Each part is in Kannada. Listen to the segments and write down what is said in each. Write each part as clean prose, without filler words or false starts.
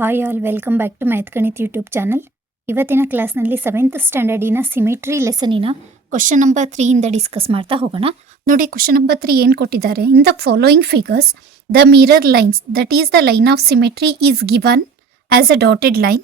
Hi all welcome back to math Ganit YouTube channel. ಇವತ್ತಿನ ಕ್ಲಾಸ್ನಲ್ಲಿ 7th ಸ್ಟ್ಯಾಂಡರ್ಡಿನ ಸಿಮೆಟ್ರಿ ಲೆಸನಿನ ಕ್ವಶನ್ ನಂಬರ್ 3 ಇಂದ ಡಿಸ್ಕಸ್ ಮಾಡ್ತಾ ಹೋಗೋಣ. ನೋಡಿ, ಕ್ವಶನ್ ನಂಬರ್ 3 ಏನು ಕೊಟ್ಟಿದ್ದಾರೆ? In the following figures the mirror lines that is the line of symmetry is given as a dotted line.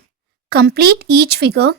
Complete each figure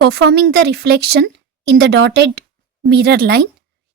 performing the reflection in the dotted mirror line.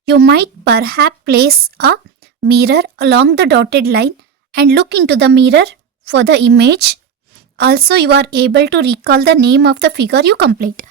You might perhaps place a mirror along the dotted line and look into the mirror for the image. Also, you are able to recall the name of the figure you complete.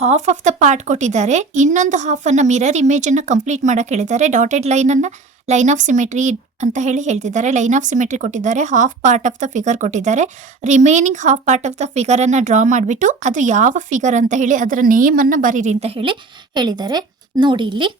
Half of the part ಕೊಟ್ಟಿದ್ದಾರೆ, ಇನ್ನೊಂದು ಹಾಫನ್ನು ಮಿರರ್ ಇಮೇಜನ್ನು ಕಂಪ್ಲೀಟ್ ಮಾಡೋಕ್ಕೆ ಹೇಳಿದ್ದಾರೆ. ಡಾಟೆಡ್ ಲೈನನ್ನು ಲೈನ್ ಆಫ್ ಸಿಮೆಟ್ರಿ ಅಂತ ಹೇಳ್ತಿದ್ದಾರೆ. ಲೈನ್ ಆಫ್ ಸಿಮೆಟ್ರಿ ಕೊಟ್ಟಿದ್ದಾರೆ, half part of the figure ಕೊಟ್ಟಿದ್ದಾರೆ. Remaining half part of the ಫಿಗರನ್ನು ಡ್ರಾ ಮಾಡಿಬಿಟ್ಟು ಅದು ಯಾವ ಫಿಗರ್ ಅಂತ ಹೇಳಿ ಅದರ ನೇಮನ್ನು ಬರೀರಿ ಅಂತ ಹೇಳಿದ್ದಾರೆ. ನೋಡಿ, ಇಲ್ಲಿ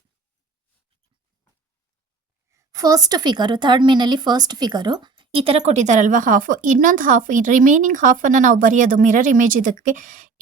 ಫಸ್ಟ್ ಫಿಗರು, ಥರ್ಡ್ ಮೇನಲ್ಲಿ ಫಸ್ಟ್ ಫಿಗರು ಈ ಥರ ಕೊಟ್ಟಿದ್ದಾರಲ್ವ ಹಾಫ್. ಇನ್ನೊಂದು ಹಾಫ್, ರಿಮೈನಿಂಗ್ ಹಾಫನ್ನು ನಾವು ಬರೆಯೋದು ಮಿರರ್ ಇಮೇಜ್. ಇದಕ್ಕೆ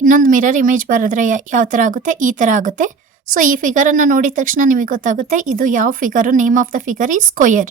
ಇನ್ನೊಂದು ಮಿರರ್ ಇಮೇಜ್ ಬರೆದ್ರೆ ಯಾವ ಥರ ಆಗುತ್ತೆ? ಈ ಥರ ಆಗುತ್ತೆ. ಸೊ ಈ ಫಿಗರನ್ನು ನೋಡಿದ ತಕ್ಷಣ ನಿಮಗೆ ಗೊತ್ತಾಗುತ್ತೆ ಇದು ಯಾವ figure. Name of the figure ಈ ಸ್ಕ್ವಯರ್.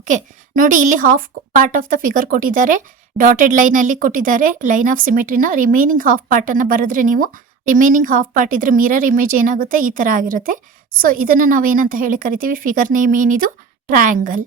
ಓಕೆ, ನೋಡಿ, ಇಲ್ಲಿ half part of the figure ಕೊಟ್ಟಿದ್ದಾರೆ, ಡಾಟೆಡ್ ಲೈನಲ್ಲಿ ಕೊಟ್ಟಿದ್ದಾರೆ ಲೈನ್ ಆಫ್ ಸಿಮೆಟ್ರಿನ. ರಿಮೈನಿಂಗ್ ಹಾಫ್ ಪಾರ್ಟನ್ನು ಬರೆದ್ರೆ ನೀವು ರಿಮೈನಿಂಗ್ ಹಾಫ್ ಪಾರ್ಟ್ ಇದ್ರೆ ಮಿರರ್ ಇಮೇಜ್ ಏನಾಗುತ್ತೆ? ಈ ಥರ ಆಗಿರುತ್ತೆ. ಸೊ ಇದನ್ನು ನಾವೇನಂತ ಹೇಳಿ ಕರಿತೀವಿ? ಫಿಗರ್ ನೇಮ್ ಏನಿದು? ಟ್ರಯಾಂಗಲ್.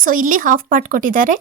ಸೊ ಇಲ್ಲಿ ಹಾಫ್ ಪಾರ್ಟ್ ಕೊಟ್ಟಿದ್ದಾರೆ,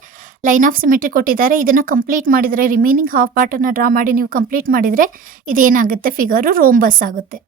ಲೈನ್ ಆಫ್ ಸಿಮೆಟ್ರಿ ಕೊಟ್ಟಿದ್ದಾರೆ. ಇದನ್ನು ಕಂಪ್ಲೀಟ್ ಮಾಡಿದರೆ, ರಿಮೈನಿಂಗ್ ಹಾಫ್ ಪಾರ್ಟನ್ನು ಡ್ರಾ ಮಾಡಿ ನೀವು ಕಂಪ್ಲೀಟ್ ಮಾಡಿದರೆ ಇದೇನಾಗುತ್ತೆ? ಫಿಗರು ರೋಂಬಸ್ ಆಗುತ್ತೆ.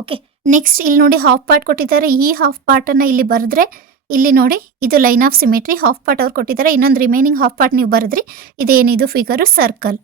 ಓಕೆ, ನೆಕ್ಸ್ಟ್ ಇಲ್ಲಿ ನೋಡಿ, ಹಾಫ್ ಪಾರ್ಟ್ ಕೊಟ್ಟಿದ್ದಾರೆ. ಈ ಹಾಫ್ ಪಾರ್ಟನ್ನು ಇಲ್ಲಿ ಬರೆದ್ರೆ ಇಲ್ಲಿ ನೋಡಿ, ಇದು line of symmetry. Half part ಅವ್ರು ಕೊಟ್ಟಿದ್ದಾರೆ, ಇನ್ನೊಂದು ರಿಮೈನಿಂಗ್ ಹಾಫ್ ಪಾರ್ಟ್ ನೀವು ಬರೆದ್ರಿ, ಇದೇನಿದು? Figure circle.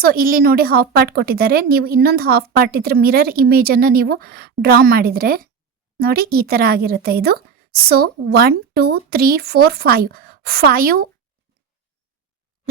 ಸೊ ಇಲ್ಲಿ ನೋಡಿ, ಹಾಫ್ ಪಾರ್ಟ್ ಕೊಟ್ಟಿದ್ದಾರೆ. ನೀವು ಇನ್ನೊಂದು ಹಾಫ್ ಪಾರ್ಟ್ ಇದ್ರೆ ಮಿರರ್ ಇಮೇಜನ್ನು ನೀವು ಡ್ರಾ ಮಾಡಿದರೆ ನೋಡಿ ಈ ಥರ ಆಗಿರುತ್ತೆ ಇದು. ಸೊ 1 2 3 4 5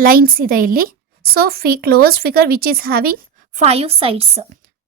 ಲೈನ್ಸ್ ಇದೆ ಇಲ್ಲಿ. So close figure which is having 5 sides.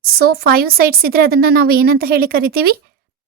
So 5 sides ಇದ್ರೆ ಅದನ್ನು ನಾವು ಏನಂತ ಹೇಳಿ ಕರಿತೀವಿ?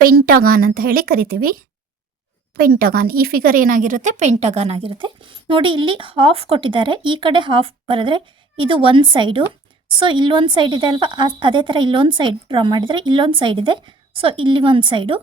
ಪೆಂಟಗಾನ್ ಅಂತ ಹೇಳಿ ಕರಿತೀವಿ. ಪೆಂಟಗಾನ್. ಈ ಫಿಗರ್ ಏನಾಗಿರುತ್ತೆ? ಪೆಂಟಗಾನ್ ಆಗಿರುತ್ತೆ. ನೋಡಿ, ಇಲ್ಲಿ ಹಾಫ್ ಕೊಟ್ಟಿದ್ದಾರೆ, ಈ ಕಡೆ ಹಾಫ್ ಬರೆದ್ರೆ ಇದು ಒಂದು ಸೈಡು. ಸೊ ಇಲ್ಲೊಂದು ಸೈಡ್ ಇದೆ ಅಲ್ವಾ, ಅದೇ ಥರ ಇಲ್ಲೊಂದು ಸೈಡ್ ಡ್ರಾ ಮಾಡಿದರೆ ಇಲ್ಲೊಂದು ಸೈಡ್ ಇದೆ. ಸೊ ಇಲ್ಲಿ ಒಂದು ಸೈಡು.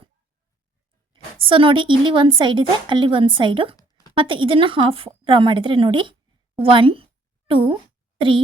ಸೊ ನೋಡಿ, ಇಲ್ಲಿ ಒಂದು ಸೈಡ್ ಇದೆ, ಅಲ್ಲಿ ಒಂದು ಸೈಡು, ಮತ್ತು ಇದನ್ನು ಹಾಫ್ ಡ್ರಾ ಮಾಡಿದರೆ ನೋಡಿ 1 2 3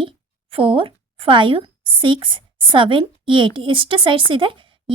4 5 6 7 8 ಎಷ್ಟು ಸೈಡ್ಸ್ ಇದೆ?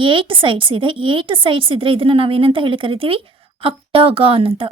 8 ಸೈಡ್ಸ್ ಇದೆ. 8 ಸೈಡ್ಸ್ ಇದ್ದರೆ ಇದನ್ನು ನಾವೇನಂತ ಹೇಳಿ ಕರಿತೀವಿ? ಅಕ್ಟಾಗಾನ್ ಅಂತ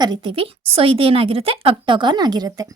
ಕರಿತೀವಿ. ಸೊ ಇದೇನಾಗಿರುತ್ತೆ? ಅಕ್ಟಾಗಾನ್ ಆಗಿರುತ್ತೆ.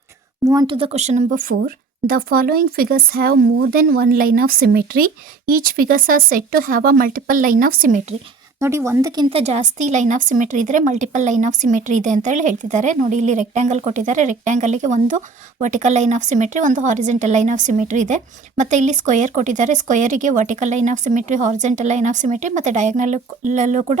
Move on to the question number 4. The following figures have more than one line of symmetry. Each figures are said to have a multiple line of symmetry. ನೋಡಿ, ಒಂದಕ್ಕಿಂತ ಜಾಸ್ತಿ ಲೈನ್ ಆಫ್ ಸಿಮೆಟ್ರಿ ಇದ್ದರೆ ಮಲ್ಟಿಪಲ್ ಲೈನ್ ಆಫ್ ಸಿಮೆಟ್ರಿ ಇದೆ ಅಂತ ಹೇಳ್ತಿದ್ದಾರೆ. ನೋಡಿ, ಇಲ್ಲಿ ರೆಕ್ಟ್ಯಾಂಗಲ್ ಕೊಟ್ಟಿದ್ದಾರೆ. ರೆಕ್ಟ್ಯಾಂಗಲ್ಗೆ ಒಂದು ವರ್ಟಿಕಲ್ ಲೈನ್ ಆಫ್ ಸಿಮೆಟ್ರಿ, ಒಂದು ಹಾರಿಜೆಂಟಲ್ ಲೈನ್ ಆಫ್ ಸಿಮೆಟ್ರಿ ಇದೆ. ಮತ್ತು ಇಲ್ಲಿ ಸ್ಕ್ವಯರ್ ಕೊಟ್ಟಿದ್ದಾರೆ. ಸ್ಕ್ವಯರಿಗೆ vertical line of symmetry, horizontal line of symmetry ಮತ್ತು ಡಯಾಗ್ನಲ್ಲೂ ಕೂಡ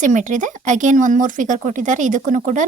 ಸಿಮೆಟ್ರಿ ಇದೆ. ಅಗೇನ್ ಒಂದು ಮೂರು ಫಿಗರ್ ಕೊಟ್ಟಿದ್ದಾರೆ, ಇದಕ್ಕೂ ಕೂಡ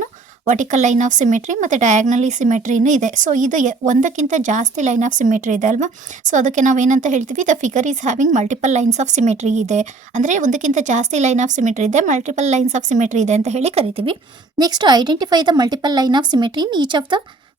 ವರ್ಟಿಕಲ್ ಲೈನ್ ಆಫ್ ಸಿಮೆಟ್ರಿ ಮತ್ತು ಡಯಾಗ್ನಲಿ ಸಿಮೆಟ್ರಿನೂ ಇದೆ. ಸೊ ಇದು ಒಂದಕ್ಕಿಂತ ಜಾಸ್ತಿ ಲೈನ್ ಆಫ್ ಸಿಮೆಟ್ರಿ ಇದೆ ಅಲ್ವಾ. ಸೊ ಅದಕ್ಕೆ ನಾವು ಏನಂತ ಹೇಳ್ತೀವಿ? The figure is having multiple lines of symmetry ಇದೆ. ಅಂದರೆ ಒಂದಕ್ಕಿಂತ ಜಾಸ್ತಿ ಲೈನ್ ಆಫ್ ಸಿಮೆಟ್ರಿ ಇದೆ, ಮಲ್ಟಿಪಲ್ ಲೈನ್ಸ್ ಆಫ್ ಸಿಮೆಟ್ರಿ ಇದೆ ಅಂತ ಹೇಳಿ ಕರಿತೀವಿ. Next, identify the multiple line of symmetry in each of the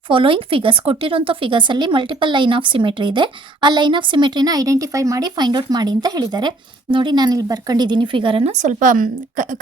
following figures. ಕೊಟ್ಟಿರೋಂಥ ಫಿಗರ್ಸಲ್ಲಿ ಮಲ್ಟಿಪಲ್ ಲೈನ್ ಆಫ್ ಸಿಮೆಟ್ರಿ ಇದೆ. ಆ ಲೈನ್ ಆಫ್ ಸಿಮೆಟ್ರಿನ ಐಡೆಂಟಿಫೈ ಮಾಡಿ ಫೈಂಡ್ ಔಟ್ ಮಾಡಿ ಅಂತ ಹೇಳಿದ್ದಾರೆ. ನೋಡಿ, ನಾನು ಇಲ್ಲಿ ಬರ್ಕೊಂಡಿದ್ದೀನಿ ಫಿಗರನ್ನು. ಸ್ವಲ್ಪ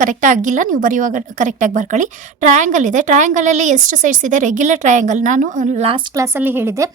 ಕರೆಕ್ಟ್ ಆಗಿಲ್ಲ, ನೀವು ಬರೆಯುವಾಗ ಕರೆಕ್ಟಾಗಿ ಬರ್ಕೊಳ್ಳಿ. ಟ್ರಯಾಂಗಲ್ ಇದೆ. ಟ್ರಯಾಂಗಲಲ್ಲಿ ಎಷ್ಟು ಸೈಡ್ಸ್ ಇದೆ? Regular triangle. ನಾನು ಲಾಸ್ಟ್ ಕ್ಲಾಸಲ್ಲಿ ಹೇಳಿದೆ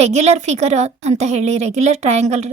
ರೆಗ್ಯುಲರ್ ಫಿಗರ್ ಅಂತ ಹೇಳಿ. ರೆಗ್ಯುಲರ್ ಟ್ರಯಾಂಗಲ್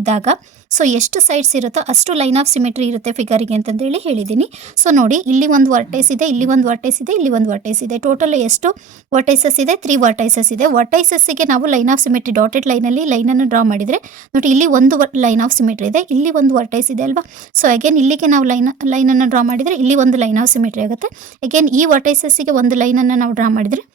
ಇದ್ದಾಗ ಸೊ ಎಷ್ಟು ಸೈಡ್ಸ್ ಇರುತ್ತೋ ಅಷ್ಟು ಲೈನ್ ಆಫ್ ಸಿಮೆಟ್ರಿ ಇರುತ್ತೆ ಫಿಗರಿಗೆ ಅಂತಂದೇಳಿ ಹೇಳಿದ್ದೀನಿ. ಸೊ ನೋಡಿ, ಇಲ್ಲಿ ಒಂದು ವರ್ಟೈಸ್ ಇದೆ, ಇಲ್ಲಿ ಒಂದು ವರ್ಟೈಸ್ ಇದೆ, ಇಲ್ಲಿ ಒಂದು ವರ್ಟೈಸ್ ಇದೆ. ಟೋಟಲ್ ಎಷ್ಟು ವರ್ಟೈಸಸ್ ಇದೆ? 3 ವರ್ಟೈಸಸ್ ಇದೆ. ವರ್ಟೈಸಸ್ಸಿಗೆ ನಾವು ಲೈನ್ ಆಫ್ ಸಿಮೆಟ್ರಿ ಡಾಟೆಡ್ ಲೈನಲ್ಲಿ ಲೈನನ್ನು ಡ್ರಾ ಮಾಡಿದರೆ ನೋಡಿ, ಇಲ್ಲಿ ಒಂದು ಲೈನ್ ಆಫ್ ಸಿಮೆಟ್ರಿ ಇದೆ, ಇಲ್ಲಿ ಒಂದು ವರ್ಟೈಸ್ ಇದೆ ಅಲ್ವಾ. ಸೊ ಅಗೇನ್ ಇಲ್ಲಿಗೆ ನಾವು ಲೈನನ್ನು ಡ್ರಾ ಮಾಡಿದರೆ ಇಲ್ಲಿ ಒಂದು ಲೈನ್ ಆಫ್ ಸಿಮೆಟ್ರಿ ಆಗುತ್ತೆ. ಅಗೇನ್ ಈ ವರ್ಟೈಸಸ್ಸಿಗೆ ಒಂದು ಲೈನನ್ನು ನಾವು ಡ್ರಾ ಮಾಡಿದರೆ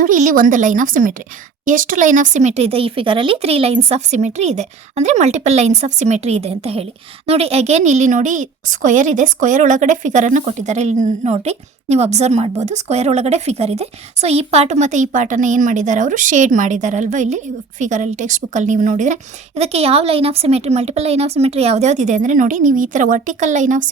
ನೋಡಿ, ಇಲ್ಲಿ ಒಂದು ಲೈನ್ ಆಫ್ ಸಿಮೆಟ್ರಿ. ಎಷ್ಟು ಲೈನ್ ಆಫ್ ಸಿಮೆಟ್ರಿ ಇದೆ ಈ ಫಿಗರಲ್ಲಿ? 3 ಲೈನ್ಸ್ ಆಫ್ ಸಿಮೆಟ್ರಿ ಇದೆ. ಅಂದರೆ ಮಲ್ಟಿಪಲ್ ಲೈನ್ಸ್ ಆಫ್ ಸಿಮೆಟ್ರಿ ಇದೆ ಅಂತ ಹೇಳಿ. ನೋಡಿ, ಅಗೇನ್ ಇಲ್ಲಿ ನೋಡಿ, ಸ್ಕ್ವಯರ್ ಇದೆ. ಸ್ಕ್ವಯರ್ ಒಳಗಡೆ ಫಿಗರನ್ನು ಕೊಟ್ಟಿದ್ದಾರೆ. ಇಲ್ಲಿ ನೋಡಿ, ನೀವು ಅಬ್ಸರ್ವ್ ಮಾಡ್ಬೋದು, ಸ್ಕ್ವಯರ್ ಒಳಗಡೆ ಫಿಗರ್ ಇದೆ. ಸೊ ಈ ಪಾರ್ಟು ಮತ್ತು ಈ ಪಾರ್ಟನ್ನು ಏನು ಮಾಡಿದ್ದಾರೆ ಅವರು? ಶೇಡ್ ಮಾಡಿದ್ದಾರೆ ಅಲ್ವಾ. ಇಲ್ಲಿ ಫಿಗರಲ್ಲಿ ಟೆಕ್ಸ್ಟ್ ಬುಕ್ಕಲ್ಲಿ ನೀವು ನೋಡಿದರೆ ಇದಕ್ಕೆ ಯಾವ line of symmetry, multiple line of symmetry ಯಾವ್ದು ಇದೆ ಅಂದರೆ ನೋಡಿ, ನೀವು ಈ ಥರ ವರ್ಟಿಕಲ್ ಲೈನ್ ಆಫ್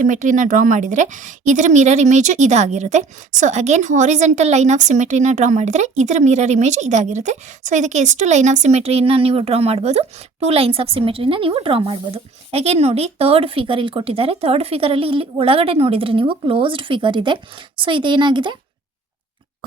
ಸಿಮೆಟ್ರಿನ ಡ್ರಾ ಮಾಡಿದರೆ ಇದರ ಮಿರರ್ ಇಮೇಜು ಇದಾಗಿರುತ್ತೆ. So again horizontal line of ಸಿಮೆಟ್ರಿನ ಡ್ರಾ ಮಾಡಿದರೆ ಇದರ ಮಿರರ್ ಇಮೇಜ್ ಇದಾಗಿರುತ್ತೆ. ಸೊ ಇದಕ್ಕೆ ಎಷ್ಟು ಲೈನ್ ಆಫ್ ಸಿಮೆಟ್ರಿನ ನೀವು ಡ್ರಾ ಮಾಡ್ಬೋದು, 2 ಲೈನ್ಸ್ ಆಫ್ ಸಿಮೆಟ್ರಿನ ನೀವು ಡ್ರಾ ಮಾಡ್ಬೋದು. ಅಗೇನ್ ನೋಡಿ ಥರ್ಡ್ ಫಿಗರ್ ಇಲ್ಲಿ ಕೊಟ್ಟಿದ್ದಾರೆ. ಥರ್ಡ್ ಫಿಗರಲ್ಲಿ ಇಲ್ಲಿ ಒಳಗಡೆ ನೋಡಿದರೆ ನೀವು ಕ್ಲೋಸ್ಡ್ ಫಿಗರ್ ಇದೆ. ಸೊ ಇದೇನಾಗಿದೆ,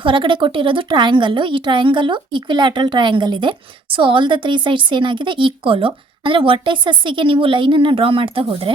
ಹೊರಗಡೆ ಕೊಟ್ಟಿರೋದು ಟ್ರಯಾಂಗಲ್ಲು. ಈ ಟ್ರಯಾಂಗಲ್ಲು ಈಕ್ವಿಲ್ಯಾಟ್ರಲ್ ಟ್ರಯಾಂಗಲ್ ಇದೆ. ಸೊ ಆಲ್ ದ 3 ಸೈಡ್ಸ್ ಏನಾಗಿದೆ ಈಕ್ವಲು. ಅಂದರೆ ವರ್ಟೈಸಸ್ಸಿಗೆ ನೀವು ಲೈನನ್ನು ಡ್ರಾ ಮಾಡ್ತಾ ಹೋದರೆ,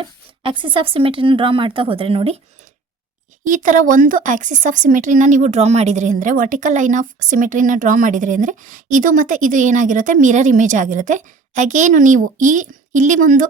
ಆಕ್ಸಿಸ್ ಆಫ್ ಸಿಮೆಟ್ರಿನ ಡ್ರಾ ಮಾಡ್ತಾ ಹೋದರೆ ನೋಡಿ, ಈ ಥರ ಒಂದು ಆಕ್ಸಿಸ್ ಆಫ್ ಸಿಮೆಟ್ರಿನ ನೀವು ಡ್ರಾ ಮಾಡಿದ್ರಿ ಅಂದರೆ, ವರ್ಟಿಕಲ್ ಲೈನ್ ಆಫ್ ಸಿಮೆಟ್ರಿನ ಡ್ರಾ ಮಾಡಿದ್ರಿ ಅಂದರೆ ಇದು ಮತ್ತು ಇದು ಏನಾಗಿರುತ್ತೆ, ಮಿರರ್ ಇಮೇಜ್ ಆಗಿರುತ್ತೆ. ಅಗೇನು ನೀವು ಇಲ್ಲಿ ಒಂದು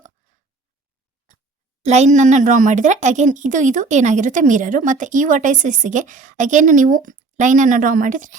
ಲೈನನ್ನು ಡ್ರಾ ಮಾಡಿದರೆ ಅಗೇನ್ ಇದು ಏನಾಗಿರುತ್ತೆ, ಮಿರರು. ಮತ್ತು ಈ ವರ್ಟೈಸಸ್ಸಿಗೆ ಅಗೇನ್ ನೀವು ಲೈನನ್ನು ಡ್ರಾ ಮಾಡಿದರೆ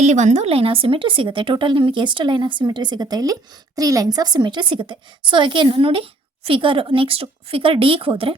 ಇಲ್ಲಿ ಒಂದು ಲೈನ್ ಆಫ್ ಸಿಮೆಟ್ರಿ ಸಿಗುತ್ತೆ. ಟೋಟಲ್ ನಿಮಗೆ ಎಷ್ಟು ಲೈನ್ ಆಫ್ ಸಿಮೆಟ್ರಿ ಸಿಗುತ್ತೆ, ಇಲ್ಲಿ 3 ಲೈನ್ಸ್ ಆಫ್ ಸಿಮೆಟ್ರಿ ಸಿಗುತ್ತೆ. ಸೊ ಅಗೇನ್ ನೋಡಿ ನೆಕ್ಸ್ಟ್ ಫಿಗರ್ ಡಿಗೆ ಹೋದರೆ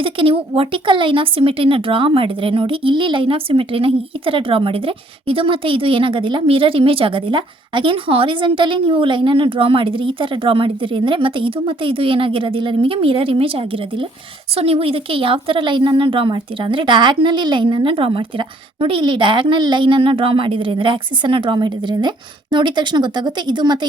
ಇದಕ್ಕೆ ನೀವು ವರ್ಟಿಕಲ್ ಲೈನ್ ಆಫ್ ಸಿಮೆಟ್ರಿನ ಡ್ರಾ ಮಾಡಿದರೆ ನೋಡಿ, ಇಲ್ಲಿ ಲೈನ್ ಆಫ್ ಸಿಮೆಟ್ರಿನ ಈ ಥರ ಡ್ರಾ ಮಾಡಿದರೆ ಇದು ಮತ್ತು ಇದು ಏನಾಗೋದಿಲ್ಲ, ಮಿರರ್ ಇಮೇಜ್ ಆಗೋದಿಲ್ಲ. ಅಗೇನ್ ಹಾರಿಜೆಂಟಲಿ ನೀವು ಲೈನನ್ನು ಡ್ರಾ ಮಾಡಿದರೆ, ಈ ಥರ ಡ್ರಾ ಮಾಡಿದ್ದೀರಿ ಅಂದರೆ ಮತ್ತು ಇದು ಏನಾಗಿರೋದಿಲ್ಲ, ನಿಮಗೆ ಮಿರರ್ ಇಮೇಜ್ ಆಗಿರೋದಿಲ್ಲ. ಸೊ ನೀವು ಇದಕ್ಕೆ ಯಾವ ಥರ ಲೈನನ್ನು ಡ್ರಾ ಮಾಡ್ತೀರಾ ಅಂದರೆ ಡಯಾಗ್ನಲಿ ಲೈನನ್ನು ಡ್ರಾ ಮಾಡ್ತೀರಾ. ನೋಡಿ ಇಲ್ಲಿ ಡಯಾಗ್ನಲ್ ಲೈನನ್ನು ಡ್ರಾ ಮಾಡಿದ್ರಿ ಅಂದರೆ, ಆಕ್ಸಿಸನ್ನು ಡ್ರಾ ಮಾಡಿದ್ರಿ ಅಂದರೆ ನೋಡಿದ ತಕ್ಷಣ ಗೊತ್ತಾಗುತ್ತೆ ಇದು ಮತ್ತು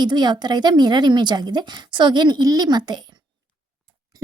ಇದು ಯಾವ ಥರ ಇದೆ, ಮಿರರ್ ಇಮೇಜ್ ಆಗಿದೆ. ಸೊ ಅಗೇನ್ ಇಲ್ಲಿ ಮತ್ತೆ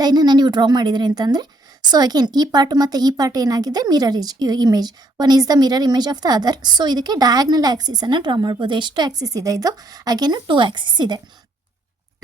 ಲೈನನ್ನು ನೀವು ಡ್ರಾ ಮಾಡಿದ್ರಿ ಅಂತಂದರೆ, ಸೊ ಅಗೇನ್ ಈ ಪಾರ್ಟ್ ಮತ್ತು ಈ ಪಾರ್ಟ್ ಏನಾಗಿದೆ, mirror image. One is the mirror image of the other. So ಇದಕ್ಕೆ ಡಯಾಗ್ನಲ್ ಆಕ್ಸಿಸನ್ನು ಡ್ರಾ ಮಾಡ್ಬೋದು. ಎಷ್ಟು ಆಕ್ಸಿಸ್ ಇದೆ ಇದು, ಅಗೇನು 2 ಆಕ್ಸಿಸ್ ಇದೆ.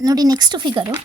ನೋಡಿ ನೆಕ್ಸ್ಟ್ ಫಿಗರು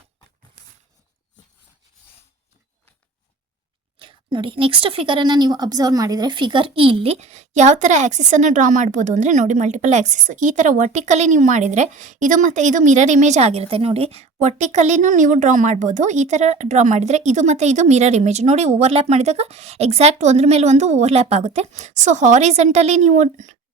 ನೋಡಿ, ನೆಕ್ಸ್ಟ್ ಫಿಗರನ್ನು ನೀವು ಅಬ್ಸರ್ವ್ ಮಾಡಿದರೆ ಫಿಗರ್ ಇಲ್ಲಿ ಯಾವ ಥರ ಆ್ಯಕ್ಸಿಸನ್ನು ಡ್ರಾ ಮಾಡ್ಬೋದು ಅಂದರೆ ನೋಡಿ, ಮಲ್ಟಿಪಲ್ ಆ್ಯಕ್ಸಿಸ್ ಈ ಥರ ವರ್ಟಿಕಲಿ ನೀವು ಮಾಡಿದರೆ ಇದು ಮತ್ತು ಇದು ಮಿರರ್ ಇಮೇಜ್ ಆಗಿರುತ್ತೆ. ನೋಡಿ ವರ್ಟಿಕಲಿನೂ ನೀವು ಡ್ರಾ ಮಾಡ್ಬೋದು. ಈ ಥರ ಡ್ರಾ ಮಾಡಿದರೆ ಇದು ಮತ್ತು ಇದು ಮಿರರ್ ಇಮೇಜ್. ನೋಡಿ ಓವರ್ಲ್ಯಾಪ್ ಮಾಡಿದಾಗ ಎಕ್ಸಾಕ್ಟ್ ಒಂದ್ರ ಮೇಲೆ ಒಂದು ಓವರ್ಲ್ಯಾಪ್ ಆಗುತ್ತೆ. ಸೊ ಹಾರಿಜೆಂಟಲಿ ನೀವು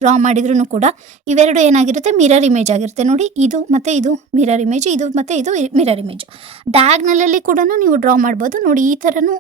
ಡ್ರಾ ಮಾಡಿದ್ರೂ ಕೂಡ ಇವೆರಡು ಏನಾಗಿರುತ್ತೆ, ಮಿರರ್ ಇಮೇಜ್ ಆಗಿರುತ್ತೆ. ನೋಡಿ ಇದು ಮತ್ತು ಇದು ಮಿರರ್ ಇಮೇಜ್, ಇದು ಮತ್ತು ಇದು ಮಿರರ್ ಇಮೇಜ್. ಡಯಾಗ್ನಲಲ್ಲಿ ಕೂಡ ನೀವು ಡ್ರಾ ಮಾಡ್ಬೋದು. ನೋಡಿ ಈ ಥರನೂ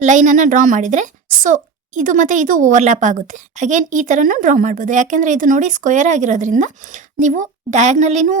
ಲೈನನ್ನು ಡ್ರಾ ಮಾಡಿದರೆ ಸೊ ಇದು ಮತ್ತು ಇದು ಓವರ್ಲ್ಯಾಪ್ ಆಗುತ್ತೆ. ಅಗೇನ್ ಈ ಥರನೂ ಡ್ರಾ ಮಾಡ್ಬೋದು. ಯಾಕೆಂದರೆ ಇದು ನೋಡಿ ಸ್ಕ್ವೇರ್ ಆಗಿರೋದ್ರಿಂದ ನೀವು ಡಯಾಗ್ನಲಿನೂ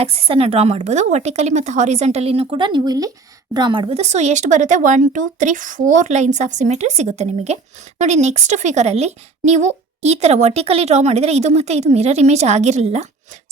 ಆ್ಯಕ್ಸಿಸನ್ನು ಡ್ರಾ ಮಾಡ್ಬೋದು, ವರ್ಟಿಕಲಿ ಮತ್ತು ಹಾರಿಜೆಂಟಲಿನೂ ಕೂಡ ನೀವು ಇಲ್ಲಿ ಡ್ರಾ ಮಾಡ್ಬೋದು. ಸೊ ಎಷ್ಟು ಬರುತ್ತೆ, 1 2 3 4 ಲೈನ್ಸ್ ಆಫ್ ಸಿಮೆಟ್ರಿ ಸಿಗುತ್ತೆ ನಿಮಗೆ. ನೋಡಿ ನೆಕ್ಸ್ಟ್ ಫಿಗರಲ್ಲಿ ನೀವು ಈ ಥರ ವರ್ಟಿಕಲಿ ಡ್ರಾ ಮಾಡಿದರೆ ಇದು ಮತ್ತು ಇದು ಮಿರರ್ ಇಮೇಜ್ ಆಗಿರಲಿಲ್ಲ.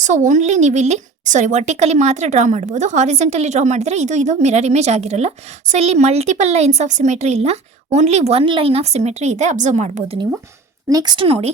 ಸೊ ಓನ್ಲಿ ನೀವು ಇಲ್ಲಿ ವರ್ಟಿಕಲಿ ಮಾತ್ರ ಡ್ರಾ ಮಾಡ್ಬೋದು. ಹಾರಿಜೆಂಟಲಿ ಡ್ರಾ ಮಾಡಿದರೆ ಇದು ಮಿರರ್ ಇಮೇಜ್ ಆಗಿರಲ್ಲ. ಸೊ ಇಲ್ಲಿ ಮಲ್ಟಿಪಲ್ ಲೈನ್ಸ್ ಆಫ್ ಸಿಮೆಟ್ರಿ ಇಲ್ಲ, ಓನ್ಲಿ 1 ಲೈನ್ ಆಫ್ ಸಿಮೆಟ್ರಿ ಇದೆ. ಅಬ್ಸರ್ವ್ ಮಾಡ್ಬೋದು ನೀವು. ನೆಕ್ಸ್ಟ್ ನೋಡಿ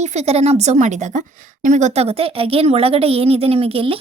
ಈ ಫಿಗರನ್ನು ಅಬ್ಸರ್ವ್ ಮಾಡಿದಾಗ ನಿಮಗೆ ಗೊತ್ತಾಗುತ್ತೆ. ಅಗೇನ್ ಒಳಗಡೆ ಏನಿದೆ ನಿಮಗೆ ಇಲ್ಲಿ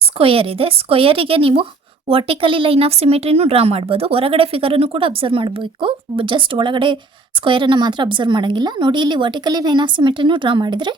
ಸ್ಕ್ವೇರ್ ಇದೆ. ಸ್ಕ್ವೇರಿಗೆ ನೀವು ವರ್ಟಿಕಲಿ ಲೈನ್ ಆಫ್ ಸಿಮೆಟ್ರಿನೂ ಡ್ರಾ ಮಾಡ್ಬೋದು. ಹೊರಗಡೆ ಫಿಗರನ್ನು ಕೂಡ ಅಬ್ಸರ್ವ್ ಮಾಡಬೇಕು, ಜಸ್ಟ್ ಒಳಗಡೆ ಸ್ಕ್ವೇರನ್ನು ಮಾತ್ರ ಅಬ್ಸರ್ವ್ ಮಾಡೋಂಗಿಲ್ಲ. ನೋಡಿ ಇಲ್ಲಿ ವರ್ಟಿಕಲಿ ಲೈನ್ ಆಫ್ ಸಿಮೆಟ್ರಿನೂ ಡ್ರಾ ಮಾಡಿದರೆ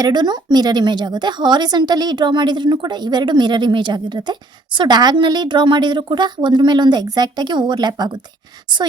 ಎರಡೂ ಮಿರರ್ ಇಮೇಜ್ ಆಗುತ್ತೆ. ಹಾರಿಜೆಂಟಲಿ ಡ್ರಾ ಮಾಡಿದ್ರೂ ಕೂಡ ಇವೆರಡು ಮಿರರ್ ಇಮೇಜ್ ಆಗಿರುತ್ತೆ. ಸೊ ಡಯಾಗ್ನಲಿ ಡ್ರಾ ಮಾಡಿದರೂ ಕೂಡ ಒಂದ್ರ ಮೇಲೆ ಒಂದು ಎಕ್ಸಾಕ್ಟಾಗಿ ಓವರ್ಲ್ಯಾಪ್ ಆಗುತ್ತೆ. ಸೊ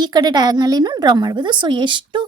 ಈ ಕಡೆ ಡಯಾಗ್ನಲಿನೂ ಡ್ರಾ ಮಾಡ್ಬೋದು. ಸೊ ಎಷ್ಟು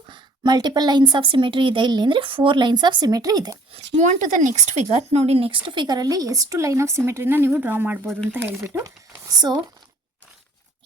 ಮಲ್ಟಿಪಲ್ ಲೈನ್ಸ್ ಆಫ್ ಸಿಮೆಟ್ರಿ ಇದೆ ಇಲ್ಲಿ ಅಂದರೆ 4 ಲೈನ್ಸ್ ಆಫ್ ಸಿಮೆಟ್ರಿ ಇದೆ. Move on to the next figure. ನೋಡಿ ನೆಕ್ಸ್ಟ್ ಫಿಗರಲ್ಲಿ ಎಷ್ಟು ಲೈನ್ ಆಫ್ ಸಿಮೆಟ್ರಿನ ನೀವು ಡ್ರಾ ಮಾಡ್ಬೋದು ಅಂತ ಹೇಳಿಬಿಟ್ಟು. ಸೊ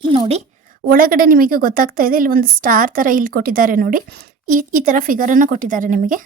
ಇಲ್ಲಿ ನೋಡಿ ಒಳಗಡೆ ನಿಮಗೆ ಗೊತ್ತಾಗ್ತಾ ಇದೆ, ಇಲ್ಲಿ ಒಂದು ಸ್ಟಾರ್ ಥರ ಇಲ್ಲಿ ಕೊಟ್ಟಿದ್ದಾರೆ ನೋಡಿ, ಈ ಥರ ಫಿಗರನ್ನು ಕೊಟ್ಟಿದ್ದಾರೆ ನಿಮಗೆ.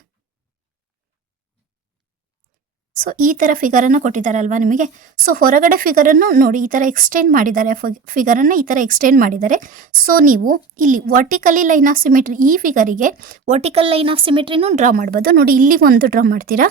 ಸೊ ಈ ಥರ ಫಿಗರನ್ನು ಕೊಟ್ಟಿದ್ದಾರೆ ಅಲ್ವಾ ನಿಮಗೆ. ಸೊ ಹೊರಗಡೆ ಫಿಗರನ್ನು ನೋಡಿ ಈ ಥರ ಎಕ್ಸ್ಟೆಂಡ್ ಮಾಡಿದ್ದಾರೆ, ಫಿಗರನ್ನು ಈ ಥರ ಎಕ್ಸ್ಟೆಂಡ್ ಮಾಡಿದ್ದಾರೆ. ಸೊ ನೀವು ಇಲ್ಲಿ ವರ್ಟಿಕಲಿ ಲೈನ್ ಆಫ್ ಸಿಮೆಟ್ರಿ, ಈ ಫಿಗರಿಗೆ ವರ್ಟಿಕಲ್ ಲೈನ್ ಆಫ್ ಸಿಮೆಟ್ರಿನೂ ಡ್ರಾ ಮಾಡ್ಬೋದು. ನೋಡಿ ಇಲ್ಲಿ ಒಂದು ಡ್ರಾ ಮಾಡ್ತೀರಾ,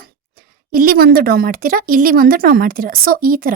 ಇಲ್ಲಿ ಒಂದು ಡ್ರಾ ಮಾಡ್ತೀರಾ, ಇಲ್ಲಿ ಒಂದು ಡ್ರಾ ಮಾಡ್ತೀರಾ. ಸೊ ಈ ಥರ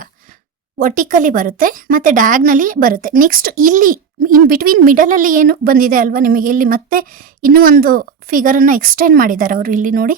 ವರ್ಟಿಕಲಿ ಬರುತ್ತೆ ಮತ್ತು ಡಯಾಗ್ನಲಿ ಬರುತ್ತೆ. ನೆಕ್ಸ್ಟ್ ಇಲ್ಲಿ ಇನ್ ಬಿಟ್ವೀನ್ ಮಿಡಲಲ್ಲಿ ಏನು ಬಂದಿದೆ ಅಲ್ವಾ ನಿಮಗೆ, ಇಲ್ಲಿ ಮತ್ತೆ ಇನ್ನೂ ಒಂದು ಫಿಗರನ್ನು ಎಕ್ಸ್ಟೆಂಡ್ ಮಾಡಿದ್ದಾರೆ ಅವರು, ಇಲ್ಲಿ ನೋಡಿ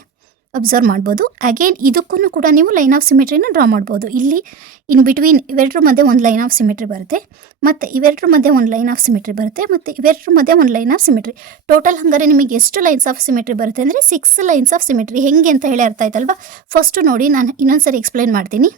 ಅಬ್ಸರ್ವ್ ಮಾಡ್ಬೋದು. ಅಗೇನ್ ಇದಕ್ಕೂ ಕೂಡ ನೀವು ಲೈನ್ ಆಫ್ ಸಿಮೆಟ್ರಿನ ಡ್ರಾ ಮಾಡ್ಬೋದು. ಇಲ್ಲಿ ಇನ್ ಬಿಟ್ವೀನ್ ಇವೆರಡರ ಮಧ್ಯೆ ಒಂದು ಲೈನ್ ಆಫ್ ಸಿಮೆಟ್ರಿ ಬರುತ್ತೆ, ಮತ್ತು ಇವೆರಡರ ಮಧ್ಯೆ ಒಂದು ಲೈನ್ ಆಫ್ ಸಿಮೆಟ್ರಿ ಬರುತ್ತೆ, ಮತ್ತು ಇವೆರಡರ ಮಧ್ಯೆ ಒಂದು ಲೈನ್ ಆಫ್ ಸಿಮೆಟ್ರಿ. ಟೋಟಲ್ ಹಂಗಾರೆ ನಿಮಗೆ ಎಷ್ಟು ಲೈನ್ಸ್ ಆಫ್ ಸಿಮೆಟ್ರಿ ಬರುತ್ತೆ ಅಂದರೆ 6 ಲೈನ್ಸ್ ಆಫ್ ಸಿಮೆಟ್ರಿ. ಹೆಂಗೆ ಅಂತ ಹೇಳಿ ಅರ್ಥ ಆಯ್ತಲ್ವಾ. ಫಸ್ಟು ನೋಡಿ ನಾನು ಇನ್ನೊಂದ್ಸರಿ ಎಕ್ಸ್ಪ್ಲೈನ್ ಮಾಡ್ತೀನಿ.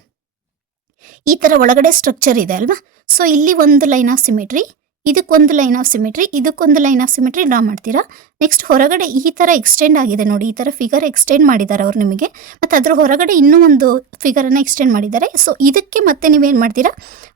ಈ ಥರ ಒಳಗಡೆ ಸ್ಟ್ರಕ್ಚರ್ ಇದೆ ಅಲ್ವಾ. ಸೊ ಇಲ್ಲಿ ಒಂದು ಲೈನ್ ಆಫ್ ಸಿಮೆಟ್ರಿ, ಇದಕ್ಕೊಂದು ಲೈನ್ ಆಫ್ ಸಿಮೆಟ್ರಿ, ಇದಕ್ಕೊಂದು ಲೈನ್ ಆಫ್ ಸಿಮೆಟ್ರಿ ಡ್ರಾ ಮಾಡ್ತೀರಾ. ನೆಕ್ಸ್ಟ್ ಹೊರಗಡೆ ಈ ಥರ ಎಕ್ಸ್ಟೆಂಡ್ ಆಗಿದೆ ನೋಡಿ, ಈ ಥರ ಫಿಗರ್ ಎಕ್ಸ್ಟೆಂಡ್ ಮಾಡಿದ್ದಾರೆ ಅವ್ರು ನಿಮಗೆ, ಮತ್ತು ಅದ್ರ ಹೊರಗಡೆ ಇನ್ನೂ ಒಂದು ಫಿಗರನ್ನು ಎಕ್ಸ್ಟೆಂಡ್ ಮಾಡಿದ್ದಾರೆ. ಸೊ ಇದಕ್ಕೆ ಮತ್ತೆ ನೀವೇನು ಮಾಡ್ತೀರಾ,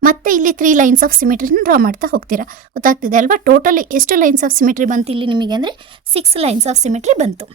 ಮತ್ತೆ ಇಲ್ಲಿ 3 ಲೈನ್ಸ್ ಆಫ್ ಸಿಮೆಟ್ರಿನ ಡ್ರಾ ಮಾಡ್ತಾ ಹೋಗ್ತೀರಾ. ಗೊತ್ತಾಗ್ತಿದೆ ಅಲ್ವಾ. ಟೋಟಲಿ ಎಷ್ಟು ಲೈನ್ಸ್ ಆಫ್ ಸಿಮೆಟ್ರಿ ಬಂತು ಇಲ್ಲಿ ನಿಮಗೆ ಅಂದರೆ 6 ಲೈನ್ಸ್ ಆಫ್ ಸಿಮೆಟ್ರಿ ಬಂತು.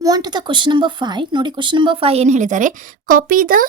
Move on to the question number 5. ನೋಡಿ ಕ್ವಶನ್ ನಂಬರ್ 5 ಏನು ಹೇಳಿದ್ದಾರೆ, copy the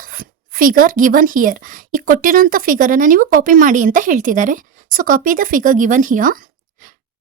figure given here. ಈ ಕೊಟ್ಟಿರೋಂಥ ಫಿಗರನ್ನು ನೀವು ಕಾಪಿ ಮಾಡಿ ಅಂತ ಹೇಳ್ತಿದ್ದಾರೆ. So copy the figure given here.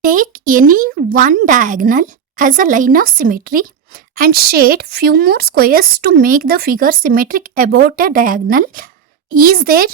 Take any one diagonal as a line of symmetry and shade few more squares to make the figure symmetric about a diagonal. Is there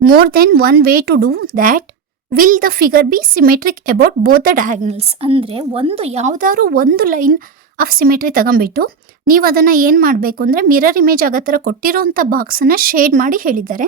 more than one way to do that? Will the figure be symmetric about both the diagonals? ಅಂದರೆ ಒಂದು ಯಾವುದಾದ್ರು ಒಂದು ಲೈನ್ ಆಫ್ ಸಿಮೆಟ್ರಿ ತಗೊಂಬಿಟ್ಟು ನೀವು ಅದನ್ನು ಏನು ಮಾಡಬೇಕು ಅಂದರೆ ಮಿರರ್ ಇಮೇಜ್ ಆಗೋ ಥರ ಕೊಟ್ಟಿರೋಂಥ ಬಾಕ್ಸನ್ನು ಶೇಡ್ ಮಾಡಿ ಹೇಳಿದ್ದಾರೆ.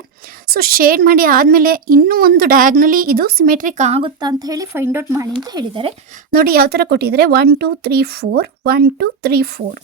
ಸೊ ಶೇಡ್ ಮಾಡಿ ಆದಮೇಲೆ ಇನ್ನೂ ಒಂದು ಡಯಾಗ್ನಲಿ ಇದು ಸಿಮೆಟ್ರಿಕ್ ಆಗುತ್ತಾ ಅಂತ ಹೇಳಿ ಫೈಂಡ್ ಔಟ್ ಮಾಡಿ ಅಂತ ಹೇಳಿದ್ದಾರೆ. ನೋಡಿ ಯಾವ ಥರ ಕೊಟ್ಟಿದ್ದಾರೆ, 1 2 3 4 1 2 3 4.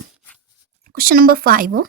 Question number 5.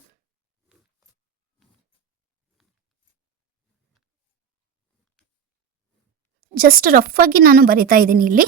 ಜಸ್ಟ್ ರಫ್ ಆಗಿ ನಾನು ಬರಿತಾ ಇದ್ದೀನಿ ಇಲ್ಲಿ.